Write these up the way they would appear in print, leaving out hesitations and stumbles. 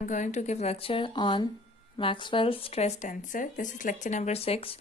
I'm going to give lecture on Maxwell's stress tensor. This is lecture number 6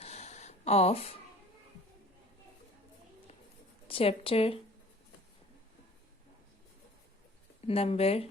of chapter number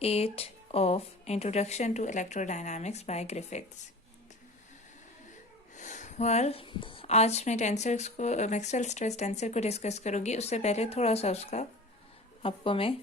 8 of Introduction to Electrodynamics by Griffiths. Well, आज मैं tensors को Maxwell stress tensor को discuss करूँगी. उससे पहले थोड़ा सा उसका आपको मैं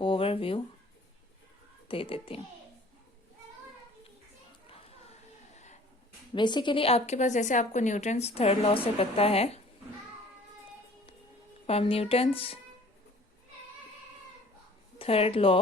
ओवरव्यू दे देती हूँ. बेसिकली आपके पास जैसे आपको न्यूटन्स थर्ड लॉ से पता है, फ्रॉम न्यूटन्स थर्ड लॉ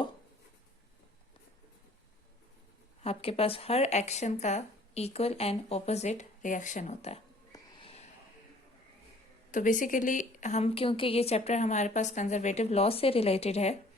आपके पास हर एक्शन का इक्वल एंड ऑपोजिट रिएक्शन होता है. तो बेसिकली हम, क्योंकि ये चैप्टर हमारे पास कंजर्वेटिव लॉज से रिलेटेड है,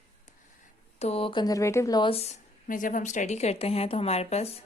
तो कंजर्वेटिव लॉज में जब हम स्टडी करते हैं तो हमारे पास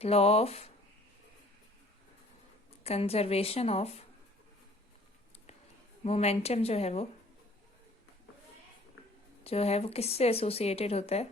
law of conservation of momentum जो है वो किससे एसोसिएटेड होता है?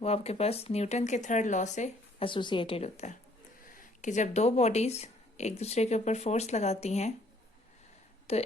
वो आपके पास न्यूटन के थर्ड लॉ से एसोसिएटेड होता है कि जब दो बॉडीज एक दूसरे के ऊपर फोर्स लगाती हैं तो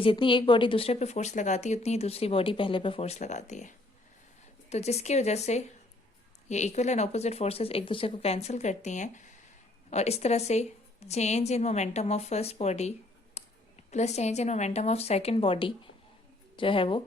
जितनी एक बॉडी दूसरे पे फोर्स लगाती है उतनी ही दूसरी बॉडी पहले पे फोर्स लगाती है. तो जिसकी वजह से ये इक्वल एंड ऑपोजिट फोर्सेस एक दूसरे को कैंसिल करती हैं और इस तरह से change in momentum of first body plus change in momentum of second body जो है वो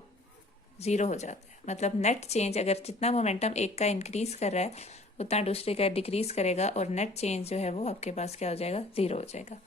ज़ीरो हो जाता है. मतलब नेट चेंज, अगर जितना मोमेंटम एक का इंक्रीज कर रहा है उतना दूसरे का डिक्रीज करेगा और नेट चेंज जो है वो आपके पास क्या हो जाएगा? ज़ीरो हो जाएगा,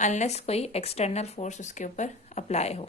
अनलेस कोई एक्सटर्नल फोर्स उसके ऊपर अप्लाई हो.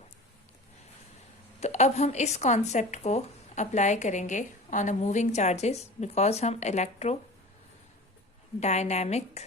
तो अब हम इस कॉन्सेप्ट को अप्लाई करेंगे on a moving charges, because हम इलेक्ट्रो डायनामिक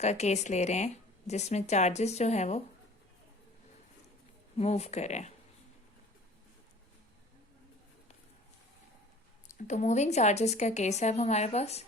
का केस ले रहे हैं जिसमें चार्जेस जो है वो मूव कर रहे हैं. तो मूविंग चार्जेस का केस है अब हमारे पास.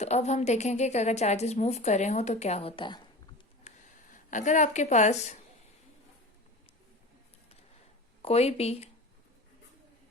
तो अब हम देखेंगे कि अगर चार्जेस मूव कर रहे हो तो क्या होता है. अगर आपके पास कोई भी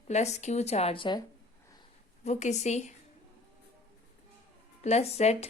प्लस क्यू चार्ज है, वो किसी प्लस जेड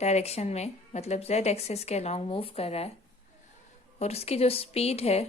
डायरेक्शन में, मतलब जेड एक्सिस के अलॉन्ग मूव कर रहा है और उसकी जो स्पीड है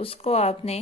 उसको आपने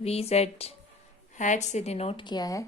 वी जेड हैट से डिनोट किया है.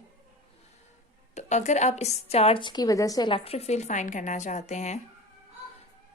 तो अगर आप इस चार्ज की वजह से इलेक्ट्रिक फील्ड फाइंड करना चाहते हैं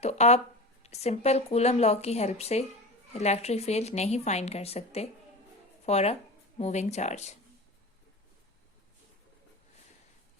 तो आप सिंपल कूलम लॉ की हेल्प से इलेक्ट्रिक फील्ड नहीं फाइंड कर सकते फॉर अ मूविंग चार्ज.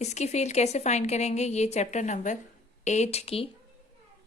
इसकी फील्ड कैसे फाइंड करेंगे ये चैप्टर नंबर 8 की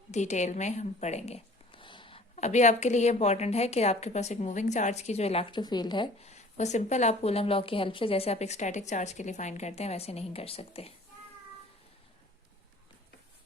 डिटेल में हम पढ़ेंगे. अभी आपके लिए इम्पॉर्टेंट है कि आपके पास एक मूविंग चार्ज की जो इलेक्ट्रिक फील्ड है वो सिंपल आप कूलम लॉ की हेल्प से, जैसे आप एक स्टैटिक चार्ज के लिए फाइंड करते हैं, वैसे नहीं कर सकते.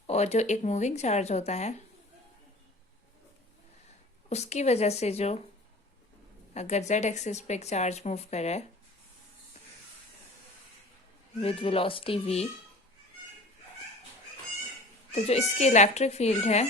और जो एक मूविंग चार्ज होता है उसकी वजह से जो, अगर जेड एक्सिस पे एक चार्ज मूव कर रहा है विद वेलोसिटी v, तो जो इसकी इलेक्ट्रिक फील्ड है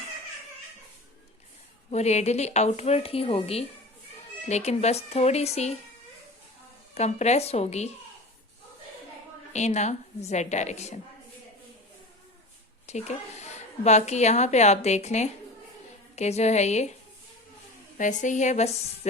वो रेडियली आउटवर्ड ही होगी, लेकिन बस थोड़ी सी कंप्रेस होगी इन अ जेड डायरेक्शन. ठीक है. बाकी यहाँ पे आप देख लें कि जो है ये वैसे ही है, बस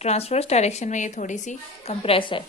ट्रांसवर्स डायरेक्शन में ये थोड़ी सी कंप्रेस है.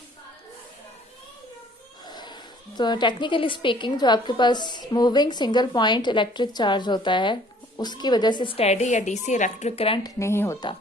तो टेक्निकली स्पीकिंग जो आपके पास moving single point electric charge होता है उसकी वजह से स्टेडी या डीसी इलेक्ट्रिक करंट नहीं होता.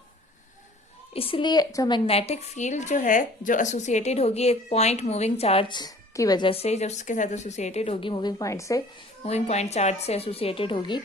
इसलिए जो मैग्नेटिक फील्ड जो है जो एसोसिएटेड होगी एक पॉइंट मूविंग चार्ज की वजह से, जब उसके साथ एसोसिएटेड होगी मूविंग पॉइंट चार्ज से एसोसिएटेड होगी,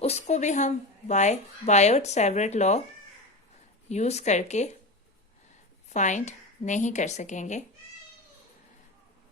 उसको भी हम बायोट-सैवर्ट लॉ यूज करके फाइंड नहीं कर सकेंगे,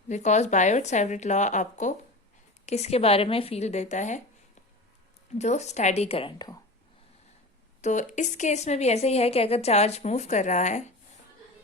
बिकॉज बायोट-सैवर्ट लॉ आपको किसके बारे में फील्ड देता है? जो स्टेडी करंट हो. तो इस केस में भी ऐसे ही है कि अगर चार्ज मूव कर रहा है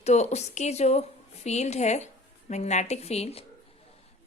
तो उसकी जो फील्ड है मैग्नेटिक फील्ड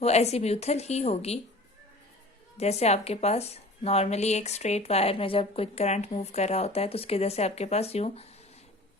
वो एजीम्यूथल ही होगी. जैसे आपके पास नॉर्मली एक स्ट्रेट वायर में जब कोई करंट मूव कर रहा होता है तो उसकी वजह से आपके पास यूं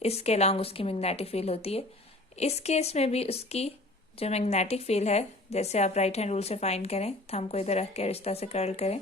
इसके अलॉन्ग उसकी मैग्नेटिक फील्ड होती है. इस केस में भी उसकी जो मैग्नेटिक फील्ड है, जैसे आप राइट हैंड रूल से फाइंड करें, थंब को इधर रख के इस तरह से कर्ल करें,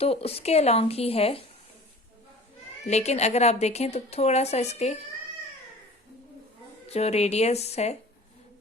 तो उसके अलोंग ही है। लेकिन अगर आप देखें तो थोड़ा सा इसके जो रेडियस है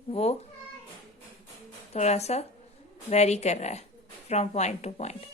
वो थोड़ा सा वेरी कर रहा है फ्रॉम पॉइंट टू पॉइंट।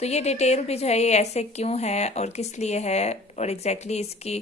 तो ये डिटेल भी जो है ये ऐसे क्यों है और किस लिए है और एग्जैक्टली इसकी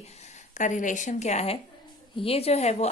का रिलेशन क्या है, ये जो है वो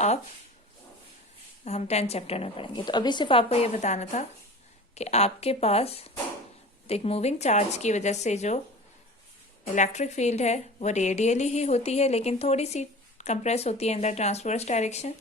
हम 10th चैप्टर में पढ़ेंगे। तो अभी सिर्फ आपको ये बताना था कि आपके पास एक मूविंग चार्ज की वजह से जो इलेक्ट्रिक फील्ड है वो रेडियली ही होती है, लेकिन थोड़ी सी कंप्रेस होती है इन द ट्रांसवर्स डायरेक्शन,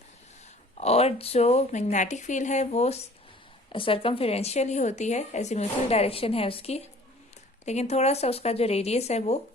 और जो मैग्नेटिक फील्ड है वो सर्कमफेरेंशियल ही होती है, एजीम्यूथल डायरेक्शन है उसकी, लेकिन थोड़ा सा उसका जो रेडियस है वो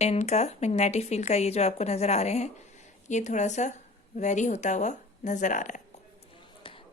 इनका मैग्नेटिक फील्ड का ये जो आपको नज़र आ रहे हैं ये थोड़ा सा वेरी होता हुआ नज़र आ रहा है आपको।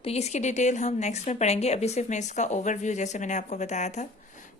तो इसकी डिटेल हम नेक्स्ट में पढ़ेंगे। अभी सिर्फ मैं इसका ओवरव्यू, जैसे मैंने आपको बताया था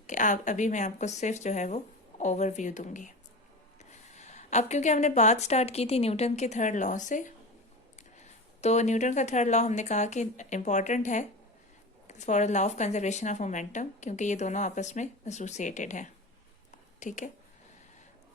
कि अभी मैं आपको सिर्फ जो है वो ओवरव्यू दूंगी। अब क्योंकि हमने बात स्टार्ट की थी न्यूटन के थर्ड लॉ से, तो न्यूटन का थर्ड लॉ हमने कहा कि इम्पॉर्टेंट है for law of conservation of momentum, क्योंकि ये दोनों आपस में एसोसिएटेड है। ठीक है,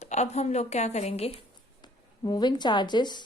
तो अब हम लोग क्या करेंगे, मूविंग चार्जेस,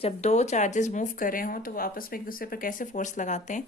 जब दो चार्जेस मूव कर रहे हों तो वो आपस में एक दूसरे पर कैसे फोर्स लगाते हैं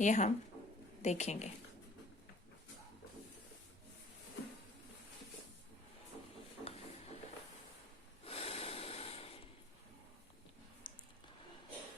ये हम देखेंगे।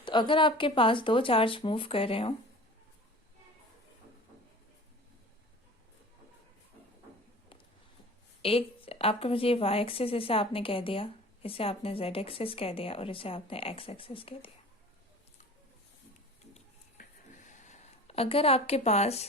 तो अगर आपके पास दो चार्ज मूव कर रहे हो, एक आपके पास ये वाई एक्सिस, इसे आपने कह दिया, इसे आपने जेड एक्सिस कह दिया और इसे आपने एक्स एक्सिस कह दिया। अगर आपके पास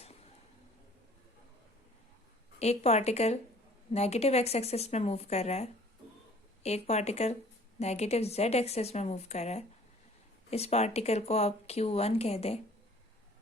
एक पार्टिकल नेगेटिव एक्स एक्सिस में मूव कर रहा है, एक पार्टिकल नेगेटिव जेड एक्सिस में मूव कर रहा है, इस पार्टिकल को आप Q1 कह दें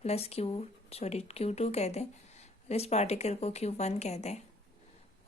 प्लस Q2 कह दें, और इस पार्टिकल को Q1 कह दें,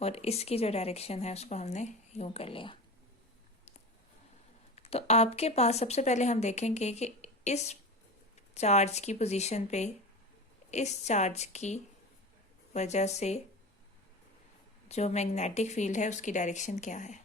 और इसकी जो डायरेक्शन है उसको हमने यूं कर लिया। तो आपके पास सबसे पहले हम देखेंगे कि इस चार्ज की पोजीशन पे इस चार्ज की वजह से जो मैग्नेटिक फील्ड है उसकी डायरेक्शन क्या है।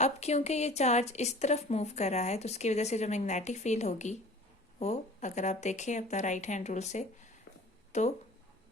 अब क्योंकि ये चार्ज इस तरफ मूव कर रहा है तो उसकी वजह से जो मैग्नेटिक फील्ड होगी वो, अगर आप देखें अपना राइट हैंड रूल से, तो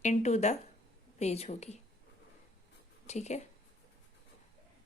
इनटू द पेज होगी। ठीक है,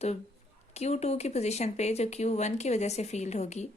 तो Q2 की पोजीशन पे जो Q1 की वजह से फील्ड होगी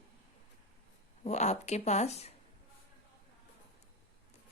वो आपके पास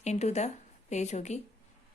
इनटू द पेज होगी।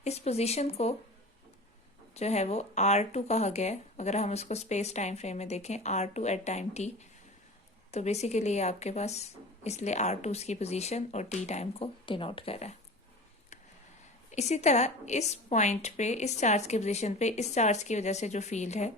इस पोजीशन को जो है वो R2 कहा गया है। अगर हम उसको स्पेस टाइम फ्रेम में देखें, R2 एट टाइम t, तो बेसिकली आपके पास इसलिए R2 उसकी पोजीशन और t टाइम को डिनोट कर रहा है। इसी तरह इस पॉइंट पे इस चार्ज की पोजीशन पे इस चार्ज की वजह से जो फील्ड है,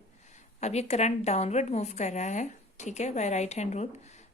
अब ये करंट डाउनवर्ड मूव कर रहा है, ठीक है, बाय राइट हैंड रूल।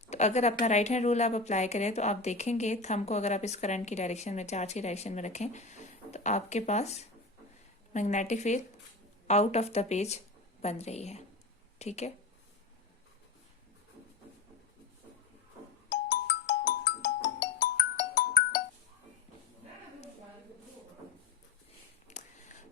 तो अगर अपना राइट हैंड रूल आप अप्लाई करें तो आप देखेंगे थंब को अगर आप इस करंट की डायरेक्शन में, चार्ज की डायरेक्शन में रखें, तो आपके पास magnetic field out of the page बन रही है। ठीक है,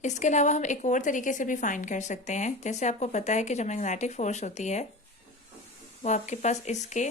इसके अलावा हम एक और तरीके से भी फाइंड कर सकते हैं। जैसे आपको पता है कि जो मैग्नेटिक फोर्स होती है वो आपके पास इसके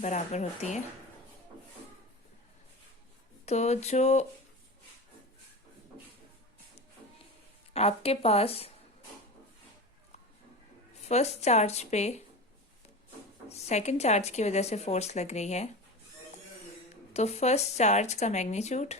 बराबर होती है। तो जो आपके पास फर्स्ट चार्ज पे सेकंड चार्ज की वजह से फोर्स लग रही है, तो फर्स्ट चार्ज का मैग्नीट्यूड,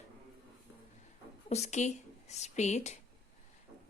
उसकी स्पीड,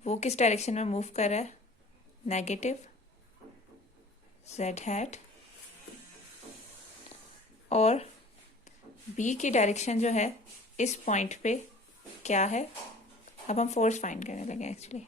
वो किस डायरेक्शन में मूव कर रहा है, नेगेटिव जेड हैट, और बी की डायरेक्शन जो है इस पॉइंट पे क्या है। अब हम फोर्स फाइंड करने लगे। एक्चुअली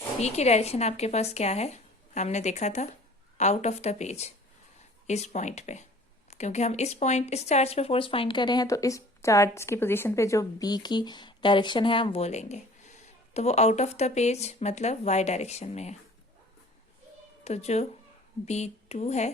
बी की डायरेक्शन आपके पास क्या है, हमने देखा था आउट ऑफ द पेज इस पॉइंट पे, क्योंकि हम इस चार्ज पे फोर्स फाइंड कर रहे हैं, तो इस चार्ज की पोजीशन पे जो बी की डायरेक्शन है हम वो लेंगे। तो वो आउट ऑफ द पेज मतलब वाई डायरेक्शन में है। तो जो B2 है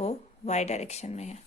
वो वाई डायरेक्शन में है।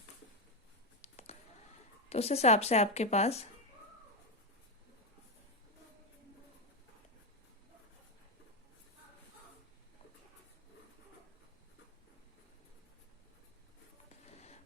तो उस हिसाब से आपके पास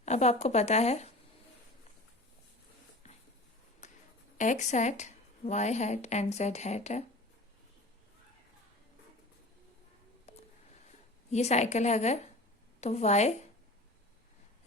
अब आपको पता है X hat, Y hat and Z hat है। ये साइकिल है अगर, तो वाई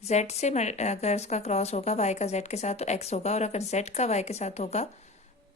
जेड से अगर उसका क्रॉस होगा वाई का जेड के साथ तो एक्स होगा, और अगर जेड का वाई के साथ होगा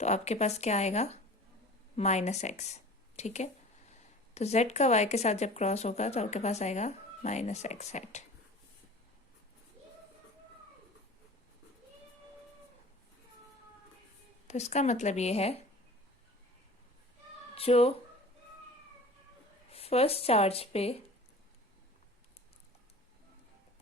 तो आपके पास क्या आएगा, माइनस एक्स। ठीक है, तो जेड का वाई के साथ जब क्रॉस होगा तो आपके पास आएगा माइनस एक्स हैट। तो इसका मतलब ये है जो फर्स्ट चार्ज पे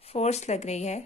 फोर्स लग रही है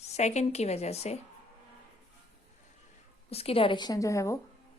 सेकंड की वजह से, उसकी डायरेक्शन जो है वो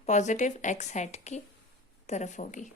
पॉजिटिव एक्स हैट की तरफ होगी।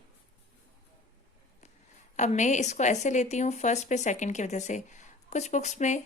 अब मैं इसको ऐसे लेती हूँ फर्स्ट पे सेकंड की वजह से। कुछ बुक्स में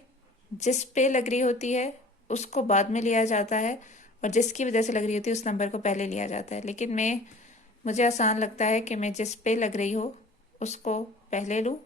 जिस पे लग रही होती है उसको बाद में लिया जाता है, और जिसकी वजह से लग रही होती है उस नंबर को पहले लिया जाता है। लेकिन मुझे आसान लगता है कि मैं जिस पे लग रही हो उसको पहले लूँ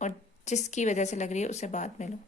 और जिसकी वजह से लग रही है उसे बाद में लूँ।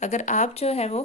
अगर आप जो है वो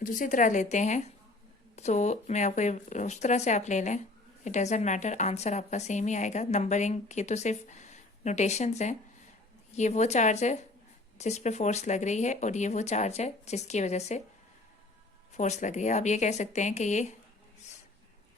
दूसरी तरह लेते हैं तो मैं आपको उस तरह से आप ले लें, इट डजेंट मैटर, आंसर आपका सेम ही आएगा। नंबरिंग ये तो सिर्फ नोटेशंस हैं। ये वो चार्ज है जिस पे फोर्स लग रही है और ये वो चार्ज है जिसकी वजह से फोर्स लग रही है। आप ये कह सकते हैं कि ये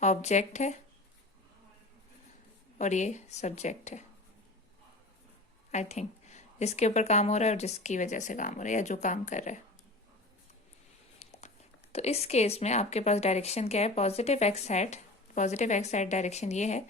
ऑब्जेक्ट है और ये सब्जेक्ट है, आई थिंक, जिसके ऊपर काम हो रहा है और जिसकी वजह से काम हो रहा है या जो काम कर रहा है। तो इस केस में आपके पास डायरेक्शन क्या है, positive x hat. Positive x hat direction ये है,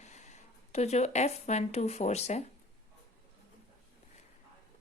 तो जो F12 फोर्स है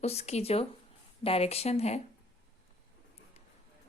उसकी जो डायरेक्शन है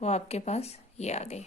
वो आपके पास ये आ गई।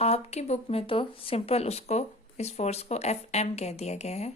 आपकी बुक में तो सिंपल उसको, इस फोर्स को FM कह दिया गया है।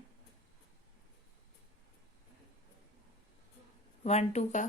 1-2 का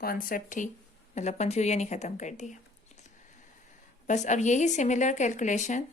कॉन्सेप्ट ही, मतलब कंफ्यूजन ही ख़त्म कर दिया। बस अब यही सिमिलर कैलकुलेशन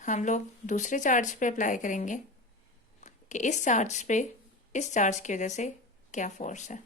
हम लोग दूसरे चार्ज पे अप्लाई करेंगे कि इस चार्ज की वजह से क्या फोर्स है।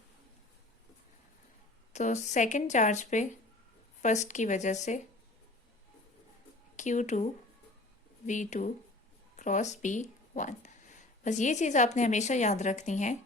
तो सेकंड चार्ज पे फर्स्ट की वजह से Q2 V2 क्रॉस B1। बस ये चीज़ आपने हमेशा याद रखनी है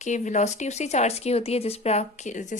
कि वेलोसिटी उसी चार्ज की होती है जिस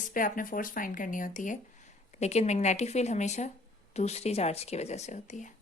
पे आपने फोर्स फाइंड करनी होती है, लेकिन मैग्नेटिक फील्ड हमेशा दूसरी चार्ज की वजह से होती है।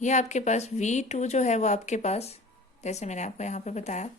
ये आपके पास V2 जो है वो आपके पास, जैसे मैंने आपको यहाँ पे बताया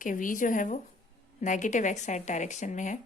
कि V जो है वो नेगेटिव एक्स हैट डायरेक्शन में है,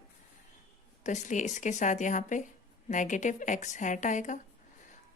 तो इसलिए इसके साथ यहाँ पे नेगेटिव एक्स हैट आएगा।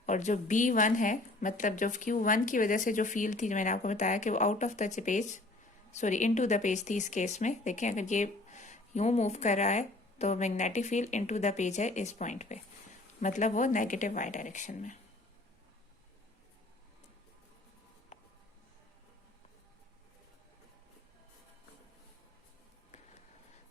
और जो B1 है, मतलब जो Q1 की वजह से जो फील्ड थी, जो मैंने आपको बताया कि वो out of the page, sorry into the page थी। इस केस में देखें, अगर ये यूं मूव कर रहा है तो magnetic field into the page है इस पॉइंट पे, मतलब वो नेगेटिव वाई डायरेक्शन में।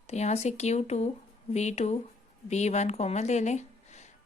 तो यहाँ से Q2 V2 B1 कॉमन ले लें,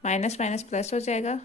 माइनस माइनस प्लस हो जाएगा,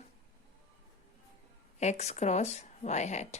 एक्स क्रॉस वाई हैट,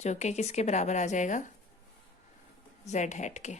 जो कि किसके बराबर आ जाएगा, जेड हैट के।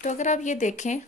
तो अगर आप ये देखें,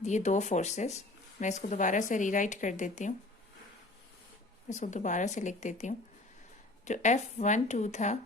ये दो फोर्सेस, मैं इसको दोबारा से रीराइट कर देती हूँ, इसको दोबारा से लिख देती हूँ। जो F12 था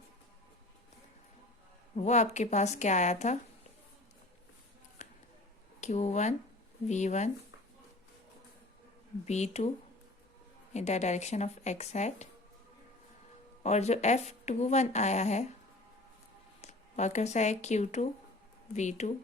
वो आपके पास क्या आया था, Q1 V1 B2 in the direction of x hat, और जो F21 आया है वो कैसा है, Q2 V2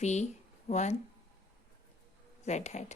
V1 Z hat.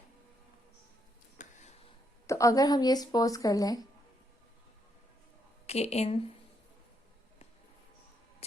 तो अगर हम ये सपोज कर लें कि इन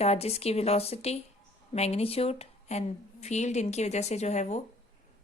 चार्जेस की वेलोसिटी, मैग्नीट्यूड एंड फील्ड, इनकी वजह से जो है वो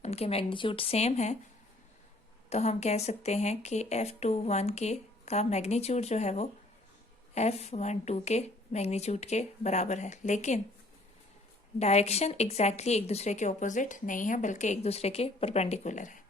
उनके मैग्नीट्यूड सेम है, तो हम कह सकते हैं कि F21 के का मैग्नीट्यूड जो है वो F12 के मैग्नीट्यूड के बराबर है। लेकिन डायरेक्शन एग्जैक्टली एक दूसरे के ऑपोजिट नहीं है, बल्कि एक दूसरे के परपेंडिकुलर है।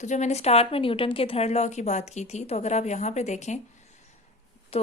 तो जो मैंने स्टार्ट में न्यूटन के थर्ड लॉ की बात की थी, तो अगर आप यहाँ पे देखें तो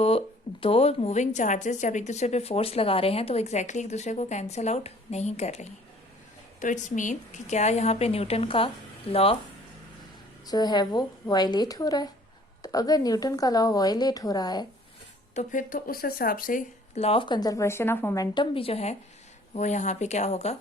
दो मूविंग चार्जेस जब एक दूसरे पे फोर्स लगा रहे हैं तो एग्जैक्टली एक दूसरे को कैंसिल आउट नहीं कर रही। तो इट्स मीन कि क्या यहाँ पे न्यूटन का लॉ जो है वो वायलेट हो रहा है। तो अगर न्यूटन का लॉ वायलेट हो रहा है तो फिर तो उस हिसाब से law of conservation of momentum भी जो है वो यहाँ पे क्या होगा,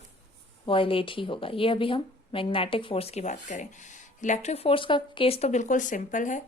वायलेट ही होगा। ये अभी हम मैग्नेटिक फोर्स की बात करें। इलेक्ट्रिक फोर्स का केस तो बिल्कुल सिंपल है।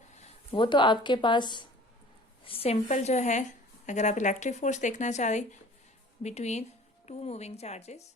वो तो आपके पास सिंपल जो है, अगर आप इलेक्ट्रिक फोर्स देखना चाहें बिटवीन टू मूविंग चार्जेस,